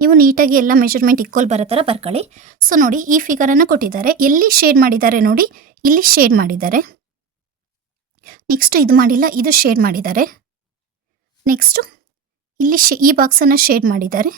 ನೀವು ನೀಟಾಗಿ ಎಲ್ಲ ಮೆಜರ್ಮೆಂಟ್ ಈಕ್ವಲ್ ಬರೋ ಥರ ಬರ್ಕೊಳ್ಳಿ. ಸೊ ನೋಡಿ ಈ ಫಿಗರನ್ನು ಕೊಟ್ಟಿದ್ದಾರೆ, ಎಲ್ಲಿ ಶೇಡ್ ಮಾಡಿದ್ದಾರೆ ನೋಡಿ, ಇಲ್ಲಿ ಶೇಡ್ ಮಾಡಿದ್ದಾರೆ. ನೆಕ್ಸ್ಟ್ ಇದು ಮಾಡಿಲ್ಲ, ಇದು ಶೇಡ್ ಮಾಡಿದ್ದಾರೆ. ನೆಕ್ಸ್ಟು ಇಲ್ಲಿ ಈ ಬಾಕ್ಸನ್ನು ಶೇಡ್ ಮಾಡಿದ್ದಾರೆ.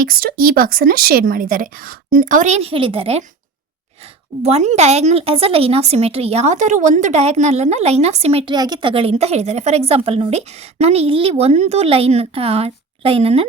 ನೆಕ್ಸ್ಟು ಈ ಬಾಕ್ಸನ್ನು ಶೇಡ್ ಮಾಡಿದ್ದಾರೆ. ಅವ್ರೇನು ಹೇಳಿದ್ದಾರೆ, one diagonal as a line of symmetry, ಯಾವ್ದಾದ್ರು ಒಂದು ಡಯಾಗ್ನಲನ್ನು ಲೈನ್ ಆಫ್ ಸಿಮೆಟ್ರಿ ಆಗಿ ತಗೊಳ್ಳಿ ಅಂತ ಹೇಳಿದ್ದಾರೆ. ಫಾರ್ ಎಕ್ಸಾಂಪಲ್ ನೋಡಿ, ನಾನು ಇಲ್ಲಿ ಒಂದು ಲೈನನ್ನು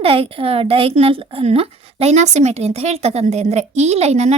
ಡಯಾಗ್ನಲನ್ನು ಲೈನ್ ಆಫ್ ಸಿಮೆಟ್ರಿ ಅಂತ ಹೇಳಿ ತಗೊಂಡೆ ಅಂದರೆ ಈ ಲೈನನ್ನು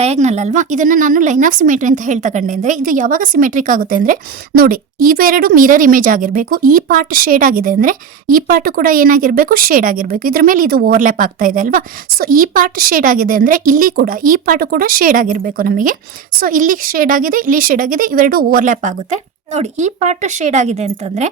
ಡಯಾಗ್ನಲ್ ಅಲ್ವಾ, ಇದನ್ನು ನಾನು ಲೈನ್ ಆಫ್ ಸಿಮೆಟ್ರಿ ಅಂತ ಹೇಳಿ ತಗೊಂಡೆ ಅಂದರೆ ಇದು ಯಾವಾಗ ಸಿಮೆಟ್ರಿಕ್ ಆಗುತ್ತೆ ಅಂದರೆ ನೋಡಿ, ಇವೆರಡು ಮಿರರ್ ಇಮೇಜ್ ಆಗಿರಬೇಕು. ಈ ಪಾರ್ಟ್ ಶೇಡ್ ಆಗಿದೆ ಅಂದರೆ ಈ ಪಾರ್ಟ್ ಕೂಡ ಏನಾಗಿರಬೇಕು, ಶೇಡ್ ಆಗಿರಬೇಕು. ಇದ್ರ ಮೇಲೆ ಇದು ಓವರ್ಲ್ಯಾಪ್ ಆಗ್ತಾ ಇದೆ ಅಲ್ವಾ. ಸೊ ಈ ಪಾರ್ಟ್ ಶೇಡ್ ಆಗಿದೆ ಅಂದರೆ ಇಲ್ಲಿ ಕೂಡ ಈ ಪಾರ್ಟ್ ಕೂಡ ಶೇಡ್ ಆಗಿರಬೇಕು ನಮಗೆ. ಸೊ ಇಲ್ಲಿ ಶೇಡ್ ಆಗಿದೆ, ಇಲ್ಲಿ ಶೇಡ್ ಆಗಿದೆ, ಇವೆರಡು ಓವರ್ಲ್ಯಾಪ್ ಆಗುತ್ತೆ. ನೋಡಿ ಈ ಪಾರ್ಟ್ ಶೇಡ್ ಆಗಿದೆ ಅಂತಂದರೆ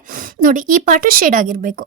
ನೋಡಿ ಈ ಪಾರ್ಟ್ ಶೇಡ್ ಆಗಿರಬೇಕು.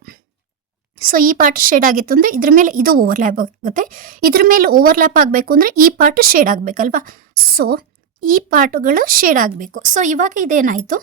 ಸೊ ಈ ಪಾರ್ಟ್ ಶೇಡ್ ಆಗಿತ್ತು ಅಂದರೆ ಇದ್ರ ಮೇಲೆ ಇದು ಓವರ್ಲ್ಯಾಪ್ ಆಗುತ್ತೆ. ಇದ್ರ ಮೇಲೆ ಓವರ್ಲ್ಯಾಪ್ ಆಗಬೇಕು ಅಂದರೆ ಈ ಪಾರ್ಟ್ ಶೇಡ್ ಆಗಬೇಕಲ್ವಾ. ಸೊ ಈ ಪಾರ್ಟ್ಗಳು ಶೇಡ್ ಆಗಬೇಕು. ಸೊ ಇವಾಗ ಇದೇನಾಯಿತು,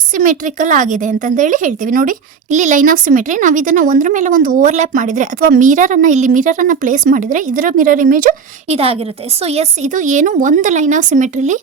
ಸಿಮೆಟ್ರಿಕಲ್ ಆಗಿದೆ ಅಂತಂದೇಳಿ ಹೇಳ್ತೀವಿ. ನೋಡಿ ಇಲ್ಲಿ ಲೈನ್ ಆಫ್ ಸಿಮೆಟ್ರಿ, ನಾವು ಇದನ್ನು ಒಂದ್ರ ಮೇಲೆ ಒಂದು ಓವರ್ಲ್ಯಾಪ್ ಮಾಡಿದರೆ ಅಥವಾ ಮಿರರನ್ನು ಪ್ಲೇಸ್ ಮಾಡಿದರೆ ಇದರ ಮಿರರ್ ಇಮೇಜು ಇದಾಗಿರುತ್ತೆ. ಸೊ ಎಸ್, ಇದು ಏನು ಒಂದು ಲೈನ್ ಆಫ್ ಸಿಮೆಟ್ರಿಲಿ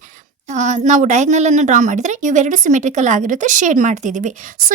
ನಾವು ಡಯಾಗ್ನಲನ್ನು ಡ್ರಾ ಮಾಡಿದರೆ ಇವೆರಡು ಸಿಮೆಟ್ರಿಕಲ್ ಆಗಿರುತ್ತೆ, ಶೇಡ್ ಮಾಡ್ತಿದ್ದೀವಿ. ಸೊ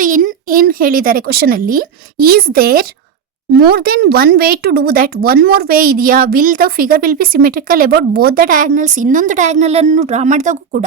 ಏನು ಹೇಳಿದ್ದಾರೆ ಕ್ವಶನಲ್ಲಿ, is there more than one way to do that, one more way ಇದೆಯಾ, will the figure will be symmetrical about both the diagonals, ಇನ್ನೊಂದು ಡಯಾಗ್ನಲನ್ನು ಡ್ರಾ ಮಾಡಿದಾಗೂ ಕೂಡ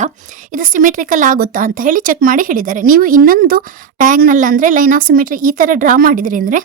ಇದು ಸಿಮೆಟ್ರಿಕಲ್ ಆಗುತ್ತಾ ಅಂತ ಹೇಳಿ ಚೆಕ್ ಮಾಡಿ ಹೇಳಿದ್ದಾರೆ. ನೀವು ಇನ್ನೊಂದು ಡಯಾಗ್ನಲ್ ಅಂದರೆ ಲೈನ್ ಆಫ್ ಸಿಮೆಟ್ರಿ ಈ ಥರ ಡ್ರಾ ಮಾಡಿದ್ರಿ ಅಂದರೆ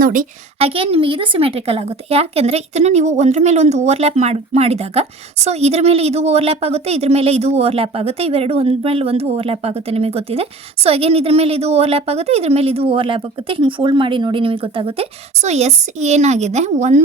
ನೋಡಿ ಅಗೇನ್ ನಿಮಗೆ ಇದು ಸಿಮೆಟ್ರಿಕಲ್ ಆಗುತ್ತೆ. ಯಾಕೆಂದರೆ ಇದನ್ನು ನೀವು ಒಂದ್ರ ಮೇಲೆ ಒಂದು ಓವರ್ಲ್ಯಾಪ್ ಮಾಡಿದಾಗ ಸೊ ಇದ್ರ ಮೇಲೆ ಇದು ಓವರ್ಲ್ಯಾಪ್ ಆಗುತ್ತೆ, ಇದ್ರ ಮೇಲೆ ಇದು ಓವರ್ಲ್ಯಾಪ್ ಆಗುತ್ತೆ, ಇವೆರಡು ಒಂದ್ರ ಮೇಲೆ ಒಂದು ಓವರ್ಲ್ಯಾಪ್ ಆಗುತ್ತೆ, ನಿಮಗೆ ಗೊತ್ತಿದೆ. ಸೊ ಅಗೇನ್ ಇದ್ರ ಮೇಲೆ ಇದು ಓವರ್ಲ್ಯಾಪ್ ಆಗುತ್ತೆ, ಇದ್ರ ಮೇಲೆ ಇದು ಓವರ್ಲ್ಯಾಪ್ ಆಗುತ್ತೆ, ಹಿಂಗೆ ಫೋಲ್ಡ್ ಮಾಡಿ ನೋಡಿ ನಿಮಗೆ ಗೊತ್ತಾಗುತ್ತೆ. ಸೊ ಎಸ್ ಏನಾಗಿದೆ, ಒನ್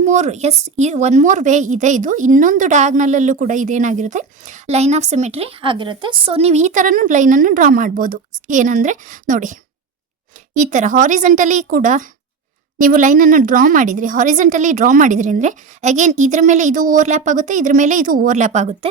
ಮೋರ್ ವೇ ಇದೆ, ಇದು ಇನ್ನೊಂದು ಡಯಾಗ್ನಲಲ್ಲೂ ಕೂಡ ಇದೇನಾಗಿರುತ್ತೆ ಲೈನ್ ಆಫ್ ಸಿಮೆಟ್ರಿ ಆಗಿರುತ್ತೆ. ಸೊ ನೀವು ಈ ಥರನೂ ಲೈನನ್ನು ಡ್ರಾ ಮಾಡ್ಬೋದು. ಏನಂದರೆ ನೋಡಿ ಈ ಥರ ಹಾರಿಜೆಂಟಲಿ ಕೂಡ ನೀವು ಲೈನನ್ನು ಡ್ರಾ ಮಾಡಿದ್ರಿ, ಹಾರಿಜೆಂಟಲಿ ಡ್ರಾ ಮಾಡಿದ್ರಿ ಅಂದರೆ ಅಗೇನ್ ಇದ್ರ ಮೇಲೆ ಇದು ಓವರ್ಲ್ಯಾಪ್ ಆಗುತ್ತೆ, ಇದ್ರ ಮೇಲೆ ಇದು ಓವರ್ಲ್ಯಾಪ್ ಆಗುತ್ತೆ.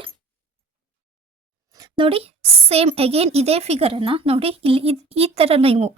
ನೋಡಿ ಸೇಮ್ ಅಗೇನ್ ಇದೇ ಫಿಗರನ್ನು ನೋಡಿ ಇಲ್ಲಿ ಈ ಥರ ನೀವು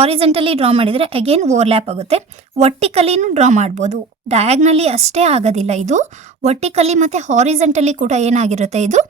ಹಾರಿಜೆಂಟಲಿ ಡ್ರಾ ಮಾಡಿದರೆ ಅಗೇನ್ ಓವರ್ಲ್ಯಾಪ್ ಆಗುತ್ತೆ. ವರ್ಟಿಕಲಿನೂ ಡ್ರಾ ಮಾಡ್ಬೋದು, ಡಯಾಗ್ನಲಿ ಅಷ್ಟೇ ಆಗೋದಿಲ್ಲ, ಇದು ವರ್ಟಿಕಲಿ ಮತ್ತು ಹಾರಿಜೆಂಟಲಿ ಕೂಡ ಏನಾಗಿರುತ್ತೆ ಇದು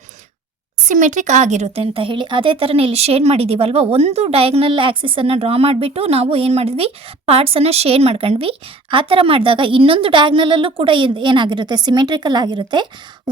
ಸಿಮೆಟ್ರಿಕ್ ಆಗಿರುತ್ತೆ ಅಂತ ಹೇಳಿ. ಅದೇ ಥರನೇ ಇಲ್ಲಿ ಶೇಡ್ ಮಾಡಿದ್ದೀವಲ್ವ, ಒಂದು ಡಯಾಗ್ನಲ್ ಆ್ಯಕ್ಸಿಸನ್ನು ಡ್ರಾ ಮಾಡಿಬಿಟ್ಟು ನಾವು ಏನು ಮಾಡಿದ್ವಿ, ಪಾರ್ಟ್ಸನ್ನು ಶೇಡ್ ಮಾಡ್ಕೊಂಡ್ವಿ. ಆ ಥರ ಮಾಡಿದಾಗ ಇನ್ನೊಂದು ಡಯಾಗ್ನಲಲ್ಲೂ ಕೂಡ ಏನಾಗಿರುತ್ತೆ ಸಿಮೆಟ್ರಿಕಲ್ ಆಗಿರುತ್ತೆ,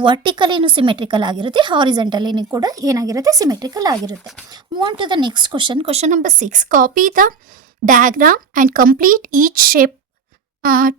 ವರ್ಟಿಕಲಿನೂ ಸಿಮೆಟ್ರಿಕಲ್ ಆಗಿರುತ್ತೆ, ಹಾರಿಜೆಂಟಲಿನೂ ಕೂಡ ಏನಾಗಿರುತ್ತೆ ಸಿಮೆಟ್ರಿಕಲ್ ಆಗಿರುತ್ತೆ. Move on to the next question number 6. Copy the diagram and complete each shape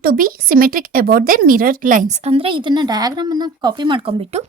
to be symmetric about their mirror lines. ಅಂದರೆ ಇದನ್ನು ಡಯಾಗ್ರಾಮನ್ನು ಕಾಪಿ ಮಾಡ್ಕೊಂಬಿಟ್ಟು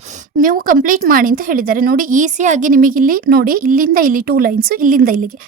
ನೀವು ಕಂಪ್ಲೀಟ್ ಮಾಡಿ ಅಂತ ಹೇಳಿದ್ದಾರೆ. ನೋಡಿ ಈಸಿಯಾಗಿ ನಿಮಗೆ ಇಲ್ಲಿ ನೋಡಿ, ಇಲ್ಲಿಂದ ಇಲ್ಲಿ 2 ಲೈನ್ಸು, ಇಲ್ಲಿಂದ ಇಲ್ಲಿಗೆ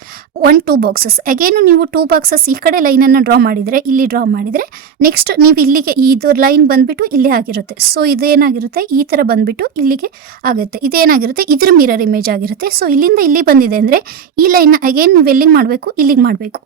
2 ಬಾಕ್ಸಸ್. ಅಗೇನು ನೀವು 2 ಬಾಕ್ಸಸ್ ಈ ಕಡೆ ಲೈನನ್ನು ಡ್ರಾ ಮಾಡಿದರೆ, ಇಲ್ಲಿ ಡ್ರಾ ಮಾಡಿದರೆ ನೆಕ್ಸ್ಟ್ ನೀವು ಇಲ್ಲಿಗೆ ಇದು ಲೈನ್ ಬಂದುಬಿಟ್ಟು ಇಲ್ಲೇ ಆಗಿರುತ್ತೆ. ಸೊ ಇದೇನಾಗಿರುತ್ತೆ ಈ ಥರ ಬಂದುಬಿಟ್ಟು ಇಲ್ಲಿಗೆ ಆಗುತ್ತೆ, ಇದೇನಾಗಿರುತ್ತೆ ಇದ್ರ ಮಿರರ್ ಇಮೇಜ್ ಆಗಿರುತ್ತೆ. ಸೊ ಇಲ್ಲಿಂದ ಇಲ್ಲಿ ಬಂದಿದೆ ಅಂದರೆ ಈ ಲೈನ್ನ ಅಗೇನ್ ನೀವು ಎಲ್ಲಿಗೆ ಮಾಡಬೇಕು, ಇಲ್ಲಿಗೆ ಮಾಡಬೇಕು.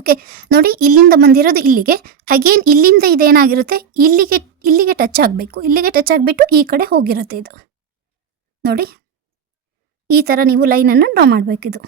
ಓಕೆ ನೋಡಿ ಇಲ್ಲಿಂದ ಬಂದಿರೋದು ಇಲ್ಲಿಗೆ, ಅಗೇನ್ ಇಲ್ಲಿಂದ ಇದೇನಾಗಿರುತ್ತೆ ಇಲ್ಲಿಗೆ ಟಚ್ ಆಗಬೇಕು, ಇಲ್ಲಿಗೆ ಟಚ್ ಆಗಿಬಿಟ್ಟು ಈ ಕಡೆ ಹೋಗಿರುತ್ತೆ ಇದು. ನೋಡಿ ಈ ಥರ ನೀವು ಲೈನನ್ನು ಡ್ರಾ ಮಾಡಬೇಕಿದು.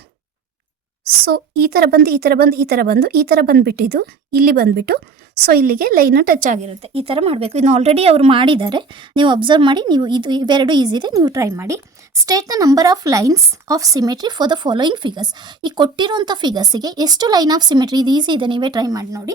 ಸೊ ಈ ಥರ ಬಂದು ಈ ಥರ ಬಂದು ಈ ಥರ ಬಂದು ಈ ಥರ ಬಂದುಬಿಟ್ಟಿದ್ದು ಇಲ್ಲಿ ಬಂದುಬಿಟ್ಟು ಸೊ ಇಲ್ಲಿಗೆ ಲೈನು ಟಚ್ ಆಗಿರುತ್ತೆ. ಈ ಥರ ಮಾಡಬೇಕು. ಇದನ್ನು ಆಲ್ರೆಡಿ ಅವರು ಮಾಡಿದ್ದಾರೆ, ನೀವು ಅಬ್ಸರ್ವ್ ಮಾಡಿ. ನೀವು ಇವೆರಡು ಈಸಿ ಇದೆ, ನೀವು ಟ್ರೈ ಮಾಡಿ. State the number of lines of symmetry for the following figures. ಈ ಕೊಟ್ಟಿರುವಂಥ ಫಿಗರ್ಸಿಗೆ ಎಷ್ಟು ಲೈನ್ ಆಫ್ ಸಿಮೆಟ್ರಿ, ಇದು ಈಸಿ ಇದೆ, ನೀವೇ ಟ್ರೈ ಮಾಡಿ ನೋಡಿ.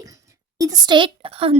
ಇದು state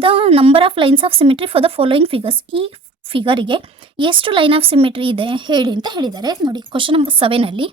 the number of lines of symmetry for the following figures. ಈ ಫಿಗರಿಗೆ ಎಷ್ಟು ಲೈನ್ ಆಫ್ ಸಿಮೆಟ್ರಿ ಇದೆ ಹೇಳಿ ಅಂತ ಹೇಳಿದ್ದಾರೆ. ನೋಡಿ ಕ್ವಶನ್ ನಂಬರ್ 7 ಅಲ್ಲಿ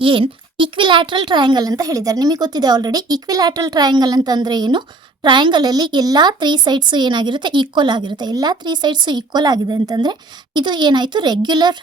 ಏನು ಈಕ್ವಿಲ್ಯಾಟ್ರಲ್ ಟ್ರಯಾಂಗಲ್ ಅಂತ ಹೇಳಿದ್ದಾರೆ. ನಿಮಗೆ ಗೊತ್ತಿದೆ ಆಲ್ರೆಡಿ. ಈಕ್ವಿಲ್ಯಾಟ್ರಲ್ ಟ್ರಯಾಂಗಲ್ ಅಂತಂದರೆ ಏನು? ಟ್ರಯಾಂಗಲಲ್ಲಿ ಎಲ್ಲ 3 ಸೈಡ್ಸು ಏನಾಗಿರುತ್ತೆ, ಈಕ್ವಲ್ ಆಗಿರುತ್ತೆ. ಎಲ್ಲ 3 ಸೈಡ್ಸು ಈಕ್ವಲ್ ಆಗಿದೆ ಅಂತಂದರೆ ಇದು ಏನಾಯಿತು, ರೆಗ್ಯುಲರ್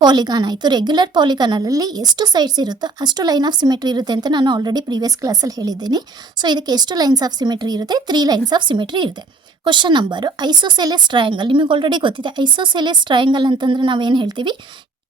ಪಾಲಿಗಾನ್ ಆಯಿತು. ರೆಗ್ಯುಲರ್ ಪಾಲಿಗಾನಲ್ಲಿ ಎಷ್ಟು ಸೈಡ್ಸ್ ಇರುತ್ತೋ ಅಷ್ಟು ಲೈನ್ ಆಫ್ ಸಿಮೆಟ್ರಿ ಇರುತ್ತೆ ಅಂತ ನಾನು ಆಲ್ರೆಡಿ ಪ್ರೀವಿಯಸ್ ಕ್ಲಾಸಲ್ಲಿ ಹೇಳಿದ್ದೀನಿ. ಸೊ ಇದಕ್ಕೆ ಎಷ್ಟು ಲೈನ್ಸ್ ಆಫ್ ಸಿಮೆಟ್ರಿ ಇರುತ್ತೆ? 3 ಲೈನ್ಸ್ ಆಫ್ ಸಿಮೆಟ್ರಿ ಇರುತ್ತೆ. Question number isosceles triangle. ನಿಮಗೆ ಆಲ್ರೆಡಿ ಗೊತ್ತಿದೆ. ಐಸೋಸೆಲೆಸ್ ಟ್ರಯಾಂಗಲ್ ಅಂತಂದರೆ ನಾವೇನು ಹೇಳ್ತೀವಿ,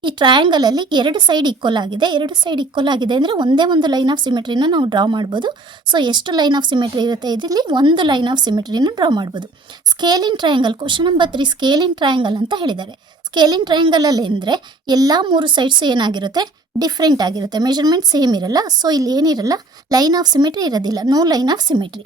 ಈ ಟ್ರಯಾಂಗಲಲ್ಲಿ 2 ಸೈಡ್ ಈಕ್ವಲ್ ಆಗಿದೆ. 2 ಸೈಡ್ ಈಕ್ವಲ್ ಆಗಿದೆ ಅಂದರೆ ಒಂದೇ ಒಂದು ಲೈನ್ ಆಫ್ ಸಿಮೆಟ್ರಿನ ನಾವು ಡ್ರಾ ಮಾಡ್ಬೋದು. ಸೊ ಎಷ್ಟು ಲೈನ್ ಆಫ್ ಸಿಮೆಟ್ರಿ ಇರುತ್ತೆ ಇದರಲ್ಲಿ? ಒಂದು ಲೈನ್ ಆಫ್ ಸಿಮೆಟ್ರಿನ ಡ್ರಾ ಮಾಡ್ಬೋದು. ಸ್ಕೇಲಿನ್ ಟ್ರಯಾಂಗಲ್. ಕ್ವಶನ್ ನಂಬರ್ 3 ಸ್ಕೇಲಿನ್ ಟ್ರಯಾಂಗಲ್ ಅಂತ ಹೇಳಿದ್ದಾರೆ. ಸ್ಕೇಲಿನ್ ಟ್ರಯಾಂಗಲಲ್ಲಿ ಅಂದರೆ ಎಲ್ಲ 3 ಸೈಡ್ಸು ಏನಾಗಿರುತ್ತೆ, ಡಿಫ್ರೆಂಟ್ ಆಗಿರುತ್ತೆ. ಮೆಜರ್ಮೆಂಟ್ ಸೇಮ್ ಇರಲ್ಲ. ಸೊ ಇಲ್ಲಿ ಏನಿರಲ್ಲ, ಲೈನ್ ಆಫ್ ಸಿಮೆಟ್ರಿ ಇರೋದಿಲ್ಲ. No line of symmetry.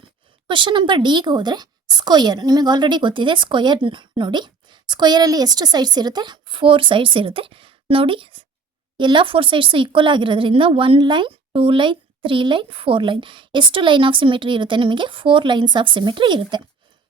Question number ಡಿಗೆ ಹೋದರೆ ಸ್ಕ್ವಯರ್. ನಿಮಗೆ ಆಲ್ರೆಡಿ ಗೊತ್ತಿದೆ. ಸ್ಕ್ವಯರ್ ನೋಡಿ, ಸ್ಕ್ವಯರಲ್ಲಿ ಎಷ್ಟು ಸೈಡ್ಸ್ ಇರುತ್ತೆ? 4 ಸೈಡ್ಸ್ ಇರುತ್ತೆ. ನೋಡಿ, ಎಲ್ಲ 4 ಸೈಡ್ಸು ಈಕ್ವಲ್ ಆಗಿರೋದ್ರಿಂದ 1 ಲೈನ್, 2 ಲೈನ್, 3 ಲೈನ್, 4 ಲೈನ್. ಎಷ್ಟು ಲೈನ್ ಆಫ್ ಸಿಮೆಟ್ರಿ ಇರುತ್ತೆ ನಿಮಗೆ? 4 ಲೈನ್ಸ್ ಆಫ್ ಸಿಮೆಟ್ರಿ ಇರುತ್ತೆ.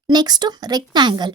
Next rectangle.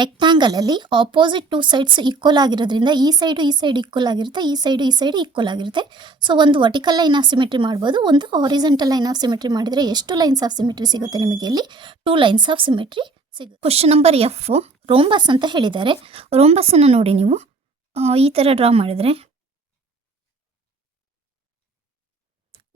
ರೆಕ್ಟ್ಯಾಂಗಲಲ್ಲಿ ಆಪೋಸಿಟ್ 2 ಸೈಡ್ಸ್ ಈಕ್ವಲ್ ಆಗಿರೋದ್ರಿಂದ ಈ ಸೈಡು ಈಕ್ವಲ್ ಆಗಿರುತ್ತೆ, ಈ ಸೈಡು ಈಕ್ವಲ್ ಆಗಿರುತ್ತೆ. ಸೊ ಒಂದು ವರ್ಟಿಕಲ್ ಲೈನ್ ಆಫ್ ಸಿಮೆಟ್ರಿ ಮಾಡ್ಬೋದು, ಒಂದು ಹಾರಿಜಾಂಟಲ್ ಲೈನ್ ಆಫ್ ಸಿಮೆಟ್ರಿ ಮಾಡಿದರೆ ಎಷ್ಟು ಲೈನ್ಸ್ ಆಫ್ ಸಿಮೆಟ್ರಿ ಸಿಗುತ್ತೆ ನಿಮಗೆ? ಇಲ್ಲಿ 2 ಲೈನ್ಸ್ ಆಫ್ ಸಿಮೆಟ್ರಿ ಸಿಗುತ್ತೆ. ಕ್ವಶನ್ ನಂಬರ್ ಎಫ್, ರೋಂಬಸ್ ಅಂತ ಹೇಳಿದ್ದಾರೆ. ರೋಂಬಸ್ಸನ್ನು ನೋಡಿ, ನೀವು ಈ ಥರ ಡ್ರಾ ಮಾಡಿದರೆ,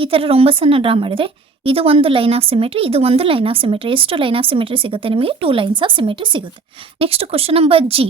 ಈ ಥರ ರೋಂಬಸನ್ನು ಡ್ರಾ ಮಾಡಿದರೆ ಇದು ಒಂದು ಲೈನ್ ಆಫ್ ಸಿಮೆಟ್ರಿ, ಇದು ಒಂದು ಲೈನ್ ಆಫ್ ಸಿಮೆಟ್ರಿ. ಎಷ್ಟು ಲೈನ್ ಆಫ್ ಸಿಮೆಟ್ರಿ ಸಿಗುತ್ತೆ ನಿಮಗೆ? 2 ಲೈನ್ಸ್ ಆಫ್ ಸಿಮೆಟ್ರಿ ಸಿಗುತ್ತೆ. Next question number G,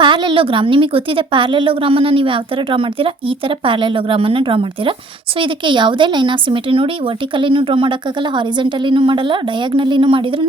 parallelogram. ನಿಮಗೆ ಗೊತ್ತಿದೆ ಪ್ಯಾರಲೆಲ್ಲೋಗ್ರಾಮನ್ನು ನೀವು ಯಾವ ಥರ ಡ್ರಾ ಮಾಡ್ತೀರಾ? ಈ ಥರ ಪ್ಯಾರಲೆಲ್ಲೋಗ್ರಾಮನ್ನು ಡ್ರಾ ಮಾಡ್ತೀರಾ. ಸೊ ಇದಕ್ಕೆ ಯಾವುದೇ ಲೈನ್ ಆಫ್ ಸಿಮೆಟ್ರಿ ನೋಡಿ, ವರ್ಟಿಕಲ್ಲಿನೂ ಡ್ರಾ ಮಾಡೋಕ್ಕಾಗಲ್ಲ, ಹಾರಿಜೆಂಟಲಿನೂ ಮಾಡಲ್ಲ, ಡಯಾಗ್ನಲ್ಲಿನೂ ಮಾಡಿದ್ರೂ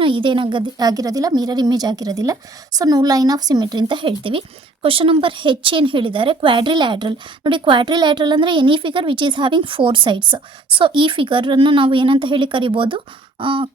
ಆಗಿರೋದಿಲ್ಲ, ಮಿರರ್ ಇಮೇಜ್ ಆಗಿರೋದಿಲ್ಲ. So no line of symmetry ಅಂತ ಹೇಳ್ತೀವಿ. ಕ್ವಶನ್ ನಂಬರ್ ಹೆಚ್ ಏನು ಹೇಳಿದ್ದಾರೆ? ಕ್ವಾಡ್ರಿಲ್ಯಾಟ್ರಲ್. ನೋಡಿ, ಕ್ವಾಡ್ರಿಲ್ಯಾಟ್ರಲ್ ಅಂದರೆ any figure which is having 4 sides. So ಈ ಫಿಗರನ್ನು ನಾವು ಏನಂತ ಹೇಳಿ ಕರಿಬೋದು?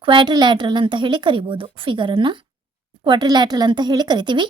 ಕ್ವಾಡ್ರಿಲ್ಯಾಟ್ರಲ್ ಅಂತ ಹೇಳಿ ಕರಿಬೋದು. ಫಿಗರನ್ನು ಕ್ವಾಡ್ರಿಲ್ಯಾಟ್ರಲ್ ಅಂತ ಹೇಳಿ ಕರಿತೀವಿ.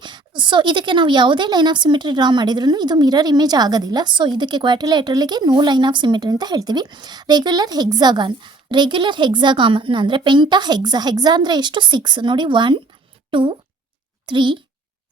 ಸೊ ಇದಕ್ಕೆ ನಾವು ಯಾವುದೇ ಲೈನ್ ಆಫ್ ಸಿಮೆಟ್ರಿ ಡ್ರಾ ಮಾಡಿದ್ರೂ ಇದು ಮಿರರ್ ಇಮೇಜ್ ಆಗೋದಿಲ್ಲ. ಸೊ ಇದಕ್ಕೆ ಕ್ವಾಡ್ರಿಲ್ಯಾಟ್ರಲ್ಗೆ ನೋ ಲೈನ್ ಆಫ್ ಸಿಮೆಟ್ರಿ ಅಂತ ಹೇಳ್ತೀವಿ. Regular hexagon. ರೆಗ್ಯುಲರ್ ಹೆಕ್ಸಾಗಾನ್ ಅಂದರೆ ಪೆಂಟಾ ಹೆಕ್ಸಾ ಅಂದರೆ ಎಷ್ಟು? 6. ನೋಡಿ, 1 2 3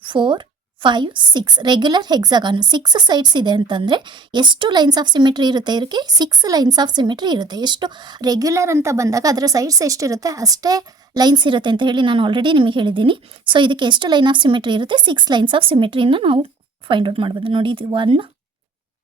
4 5 6. ರೆಗ್ಯುಲರ್ ಹೆಕ್ಸಾಗಾನ್ 6 ಸೈಡ್ಸ್ ಇದೆ ಅಂತಂದರೆ ಎಷ್ಟು ಲೈನ್ಸ್ ಆಫ್ ಸಿಮೆಟ್ರಿ ಇರುತ್ತೆ? ಇದಕ್ಕೆ 6 ಲೈನ್ಸ್ ಆಫ್ ಸಿಮೆಟ್ರಿ ಇರುತ್ತೆ. ಎಷ್ಟು? ರೆಗ್ಯುಲರ್ ಅಂತ ಬಂದಾಗ ಅದರ ಸೈಡ್ಸ್ ಎಷ್ಟಿರುತ್ತೆ ಅಷ್ಟೇ ಲೈನ್ಸ್ ಇರುತ್ತೆ ಅಂತ ಹೇಳಿ ನಾನು ಆಲ್ರೆಡಿ ನಿಮಗೆ ಹೇಳಿದ್ದೀನಿ. ಸೊ ಇದಕ್ಕೆ ಎಷ್ಟು ಲೈನ್ ಆಫ್ ಸಿಮೆಟ್ರಿ ಇರುತ್ತೆ? 6 ಲೈನ್ಸ್ ಆಫ್ ಸಿಮೆಟ್ರಿನ ನಾವು ಫೈಂಡ್ ಔಟ್ ಮಾಡ್ಬೋದು. ನೋಡಿ, ಇದು 1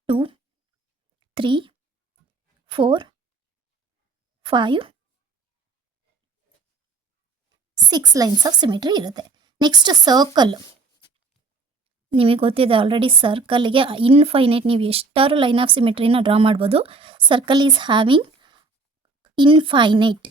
2 3 4 5 6 ಲೈನ್ಸ್ ಆಫ್ ಸಿಮೆಟ್ರಿ ಇರುತ್ತೆ. Next circle. ನಿಮಗೆ ಗೊತ್ತಿದೆ ಆಲ್ರೆಡಿ, ಸರ್ಕಲ್ಗೆ ಇನ್ಫೈನೈಟ್ ನೀವು ಎಷ್ಟಾರು ಲೈನ್ ಆಫ್ ಸಿಮೆಟ್ರಿನ ಡ್ರಾ ಮಾಡ್ಬೋದು. Circle is having infinite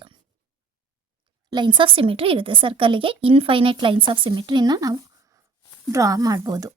lines of symmetry ಇರುತ್ತೆ. ಸರ್ಕಲ್ಗೆ ಇನ್ಫೈನೈಟ್ ಲೈನ್ಸ್ ಆಫ್ ಸಿಮೆಟ್ರಿನ ನಾವು ಡ್ರಾ ಮಾಡ್ಬೋದು.